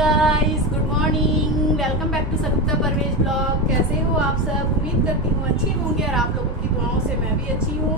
Guys, good morning. Welcome back to Savita Parvez blog. कैसे हो आप सब? उम्मीद करती हूँ अच्छी होंगे और आप लोगों की दुआओं से मैं भी अच्छी हूँ।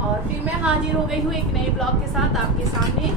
और फिर मैं हाजिर हो गई हूँ एक नए ब्लॉग के साथ आपके सामने।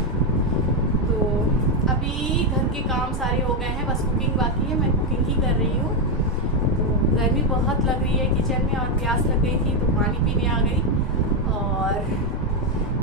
तो अभी घर के काम सारे हो गए हैं, बस कुकिंग बाकी है। मैं कुकिंग ही कर रही हूँ। तो गर्मी बहुत लग रही है किचन में और प्यास लग गई थी तो पानी पीने आ गई। और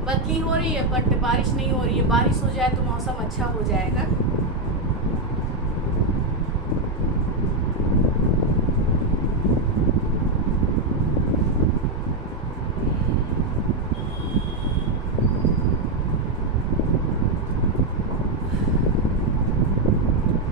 बदली हो रही है बट बारिश नहीं हो रही है। बारिश हो जाए तो मौसम अच्छा हो जाएगा।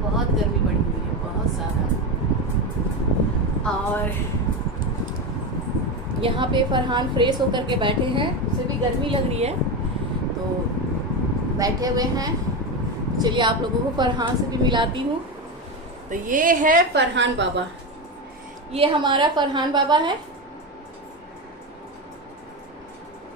बहुत गर्मी बढ़ी हुई है, बहुत ज़्यादा। और यहाँ पे फरहान फ्रेश होकर के बैठे हैं, उसे भी गर्मी लग रही है तो बैठे हुए हैं। चलिए आप लोगों को फरहान से भी मिलाती हूँ। तो ये है फरहान बाबा, ये हमारा फरहान बाबा है।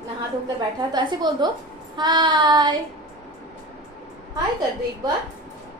नहा धोकर बैठा है तो ऐसे बोल दो हाय। हाय कर दो एक बार,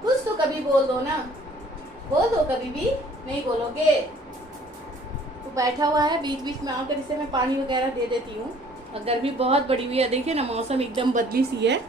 कुछ तो कभी बोल दो ना। बोल दो, कभी भी नहीं बोलोगे तो बैठा हुआ है। बीच बीच में आकर इसे मैं पानी वगैरह दे देती हूँ। और गर्मी बहुत बड़ी हुई है, देखिए ना मौसम एकदम बदली सी है।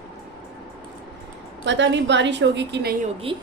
पता नहीं बारिश होगी कि नहीं होगी।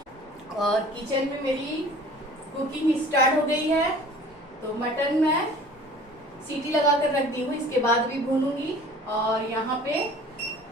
और किचन में मेरी कुकिंग स्टार्ट हो गई है। तो मटन मैं सीटी लगा कर रख दी हूँ, इसके बाद भी भूनूंगी। और यहाँ पे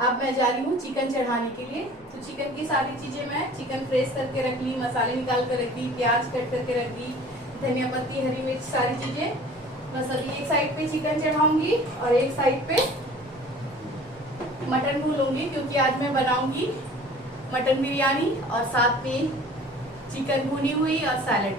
अब मैं जा रही हूँ चिकन चढ़ाने के लिए। तो चिकन की सारी चीजें मैं चिकन फ्रेश करके रख ली, मसाले निकाल कर रख दी, प्याज कट करके रख दी, धनिया पत्ती, हरी मिर्च, सारी चीजें। बस अभी एक साइड पे चिकन चढ़ाऊंगी और एक साइड पे मटन भूनूंगी, क्योंकि आज मैं बनाऊंगी मटन बिरयानी और साथ में चिकन भुनी हुई और सैलेड।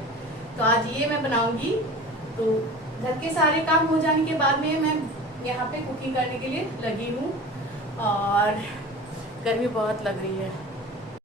तो आज ये मैं बनाऊंगी। तो घर के सारे काम हो जाने के बाद में मैं यहाँ पे कुकिंग करने के लिए लगी हूँ। और गर्मी बहुत लग रही है।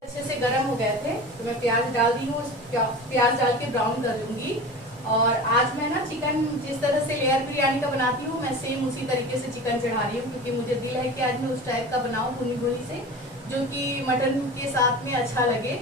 अच्छे से गर्म हो गए थे तो मैं प्याज डाल दी हूँ, प्याज डाल के ब्राउन कर लूंगी। और आज मैं ना चिकन जिस तरह से लेयर बिरयानी का बनाती हूँ, मैं सेम उसी तरीके से चिकन चढ़ा रही हूँ, क्योंकि मुझे दिल है कि आज मैं उस टाइप का बनाऊँ भुनी भुनी से, जो कि मटन के साथ में अच्छा लगे।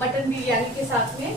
मटन बिरयानी के साथ में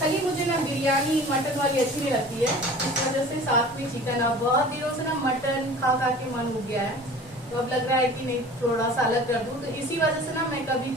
खाली मुझे ना बिरयानी मटन वाली अच्छी नहीं लगती है, इस वजह से साथ में चिकन। अब बहुत दिनों से ना मटन खा खा के मन हो गया है, तो अब लग रहा है कि नहीं थोड़ा सा अलग कर दूं। तो इसी वजह से ना मैं कभी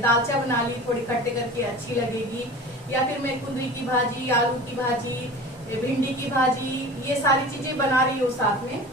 दालचा बना ली, थोड़ी खट्टे करके अच्छी लगेगी। या फिर मैं कुंदरी की भाजी, आलू की भाजी, भिंडी की भाजी, ये सारी चीजें बना रही हूँ साथ में,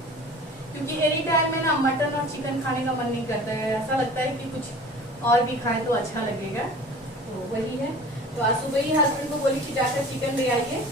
क्योंकि एनी टाइम में ना मटन और चिकन खाने का मन नहीं करता है। ऐसा लगता है कि कुछ और भी खाए तो अच्छा लगेगा। तो वही है। तो आज सुबह ही हस्बैंड को बोली कि जाकर चिकन ले आइए,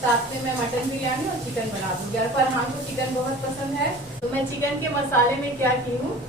साथ में मैं मटन बिरयानी और चिकन बना दूंगी। और फरहान को चिकन बहुत पसंद है। तो मैं चिकन के मसाले में क्या की हूँ,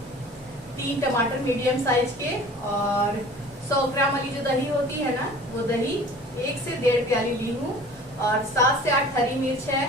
3 टमाटर मीडियम साइज के, और 100 ग्राम वाली जो दही होती है ना, वो दही 1 से 1.5 प्याली ली हूँ। और 7 से 8 हरी मिर्च है,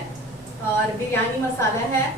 और बिरयानी मसाला है,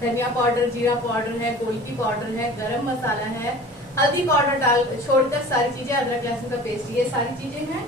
धनिया पाउडर, जीरा पाउडर है, गोलकी पाउडर है, गरम मसाला है, हल्दी पाउडर डाल छोड़कर सारी चीजें, अदरक लहसुन का पेस्ट, ये सारी चीजें हैं।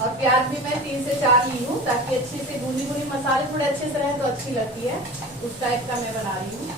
और प्याज भी मैं 3 से 4 ली हूँ, ताकि अच्छे से भुनी भुनी मसाले थोड़े अच्छे से रहे तो अच्छी लगती है। उस टाइप का मैं बना रही हूँ।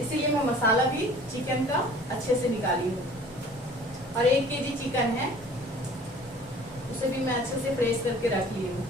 इसीलिए मैं मसाला भी चिकन का अच्छे से निकाली हूँ। और 1 केजी चिकन है, उसे भी मैं अच्छे से फ्रेश करके रख ली हूँ।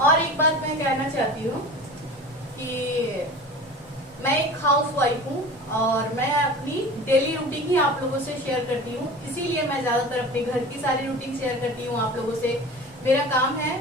और एक बात मैं कहना चाहती हूँ कि मैं एक हाउस वाइफ हूँ और मैं अपनी डेली रूटीन ही आप लोगों से शेयर करती हूँ। इसीलिए मैं ज्यादातर अपने घर की सारी रूटीन शेयर करती हूँ आप लोगों से। मेरा काम है,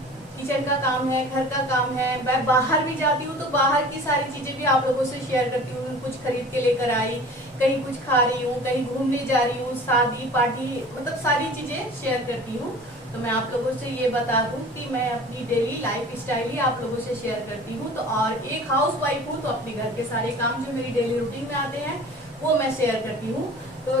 किचन का काम है, घर का काम है। मैं बाहर भी जाती हूँ तो बाहर की सारी चीजें भी आप लोगों से शेयर करती हूँ। कुछ खरीद के लेकर आई, कहीं कुछ खा रही हूँ, कहीं घूमने जा रही हूँ, शादी पार्टी, मतलब सारी चीजें शेयर करती हूँ। तो मैं आप लोगों से ये बता दूं कि मैं अपनी डेली लाइफ स्टाइल ही आप लोगों से शेयर करती हूँ। तो और एक हाउस वाइफ हूँ, तो अपने घर के सारे काम जो मेरी डेली रूटीन में आते हैं वो मैं शेयर करती हूँ। तो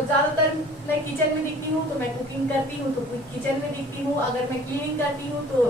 ज्यादातर मैं किचन में दिखती हूँ तो मैं कुकिंग करती हूँ तो किचन में दिखती हूँ। अगर मैं क्लीनिंग करती हूँ तो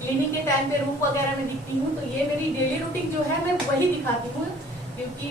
क्लीनिंग के टाइम पे रूम वगैरह में दिखती हूँ। तो ये मेरी डेली रूटीन जो है मैं वही दिखाती हूँ, क्योंकि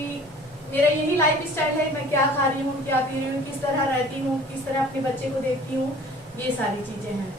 मेरा यही लाइफ स्टाइल है, मैं क्या खा रही हूँ, क्या पी रही हूँ, किस तरह रहती हूँ, किस तरह अपने बच्चे को देखती हूँ, ये सारी चीजें हैं।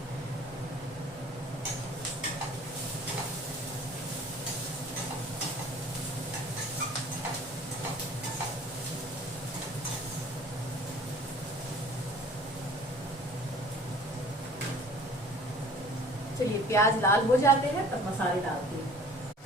चलिए प्याज लाल हो जाते हैं तब मसाले डालते हैं।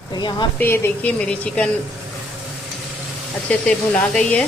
तो यहाँ पे देखिए मेरी चिकन अच्छे से भुना गई है,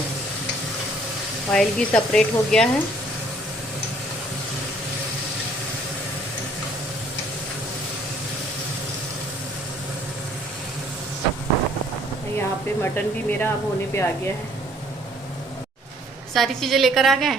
ऑयल भी सेपरेट हो गया है। यहाँ पे मटन भी मेरा अब होने पे आ गया है। सारी चीज़ें लेकर आ गए।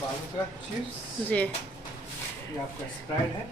बाबू का चिप्स जी, ये आपका स्प्राइट है,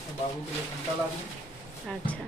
तो बाबू के लिए फंटा ला दूँ। अच्छा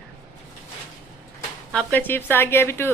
आपका चिप्स आ गया बिटू।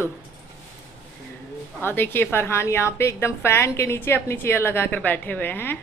और देखिए फरहान यहाँ पे एकदम फैन के नीचे अपनी चेयर लगाकर बैठे हुए हैं।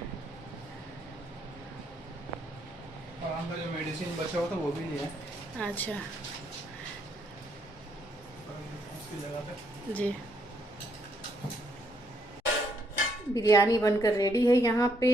फरहान का जो मेडिसिन बचा हुआ था वो भी लिया, अच्छा उसकी जगह पे। जी, बिरयानी बनकर रेडी है। यहाँ पे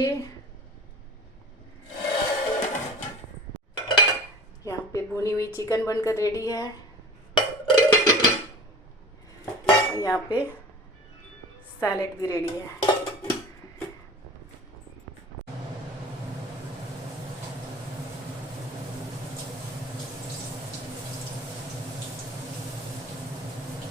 भुनी हुई चिकन बनकर रेडी है। और यहाँ पे सैलेड भी रेडी है।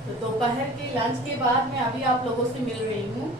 तो दोपहर के लंच के बाद मैं अभी आप लोगों से मिल रही हूँ।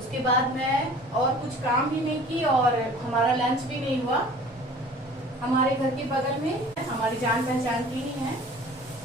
उसके बाद मैं और कुछ काम भी नहीं की और हमारा लंच भी नहीं हुआ। हमारे घर के बगल में हमारी जान पहचान की ही है,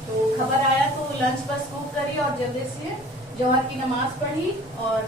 तो खबर आया तो लंच बस कुक करी और जल्दी से जोहर की नमाज पढ़ी और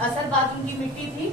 असर बाद उनकी मिट्टी थी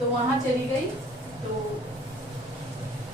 तो वहाँ चली गई। तो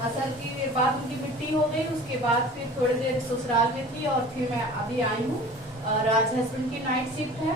असर की बाद उनकी मिट्टी हो गई। उसके बाद फिर थोड़ी देर ससुराल में थी और फिर मैं अभी आई हूँ। और आज हस्बैंड की नाइट शिफ्ट है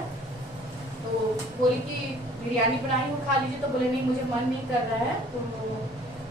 तो बोली कि बिरयानी बनाई हूँ खा लीजिए, तो बोले नहीं मुझे मन नहीं कर रहा है तो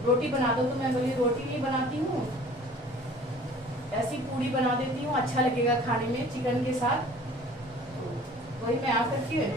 रोटी बना दो। तो मैं बोली रोटी नहीं बनाती हूँ, ऐसी पूड़ी बना देती हूँ, अच्छा लगेगा खाने में चिकन के साथ। तो वही मैं आकर के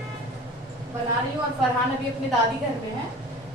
बना रही हूँ। और फरहान अभी अपने दादी घर में है,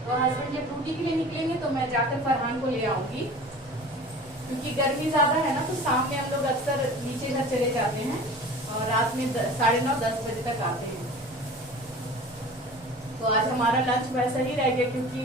तो हस्बैंड जब ड्यूटी के लिए निकलेंगे तो मैं जाकर फरहान को ले आऊंगी, क्योंकि गर्मी ज्यादा है ना। तो शाम में हम लोग अक्सर नीचे घर चले जाते हैं और रात में 9:30-10 बजे तक आते हैं। तो आज हमारा लंच वैसा ही रह गया, क्योंकि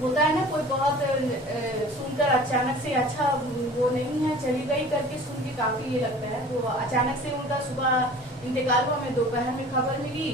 होता है ना कोई बहुत सुनकर अचानक से अच्छा वो नहीं है, चली गई करके सुन के काफी ये लगता है। तो अचानक से उनका सुबह इंतकाल हुआ, मैं दोपहर में खबर मिली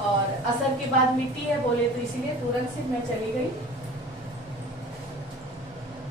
और असर के बाद मिट्टी है बोले, तो इसीलिए तुरंत से मैं चली गई।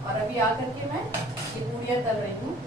और अभी आकर के मैं ये पूड़ियाँ तल रही हूँ।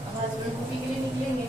अब हस्बैंड ड्यूटी के लिए निकलेंगे।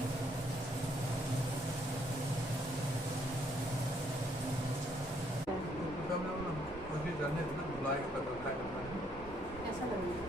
ऐसा लग रहा है।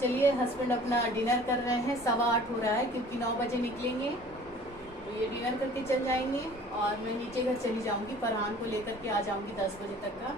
चलिए हस्बैंड अपना डिनर कर रहे हैं, 7:15 हो रहा है, क्योंकि 9 बजे निकलेंगे तो ये डिनर करके चल जाएंगे। और मैं नीचे घर चली जाऊंगी, फरहान को लेकर के आ जाऊंगी 10 बजे तक का।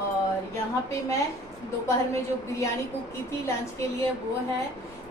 और यहाँ पे मैं दोपहर में जो बिरयानी कुक की थी लंच के लिए वो है,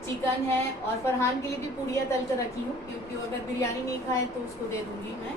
चिकन है और फरहान के लिए भी पूड़ियाँ तल कर रखी हूँ, क्योंकि अगर बिरयानी नहीं खाए तो उसको दे दूँगी मैं।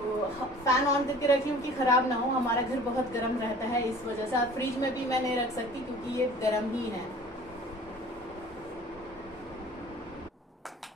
तो फैन ऑन करके रखी हूँ कि ख़राब ना हो, हमारा घर बहुत गर्म रहता है इस वजह से। और फ्रिज में भी मैं नहीं रख सकती क्योंकि ये गर्म ही है।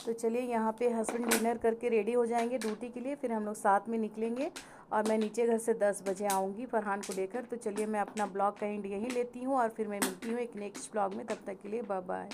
तो चलिए यहाँ पे हस्बैंड डिनर करके रेडी हो जाएंगे ड्यूटी के लिए, फिर हम लोग साथ में निकलेंगे। और मैं नीचे घर से 10 बजे आऊँगी फरहान को लेकर। तो चलिए मैं अपना ब्लॉग का एंड यहीं लेती हूँ और फिर मैं मिलती हूँ एक नेक्स्ट ब्लॉग में। तब तक के लिए बाय बाय।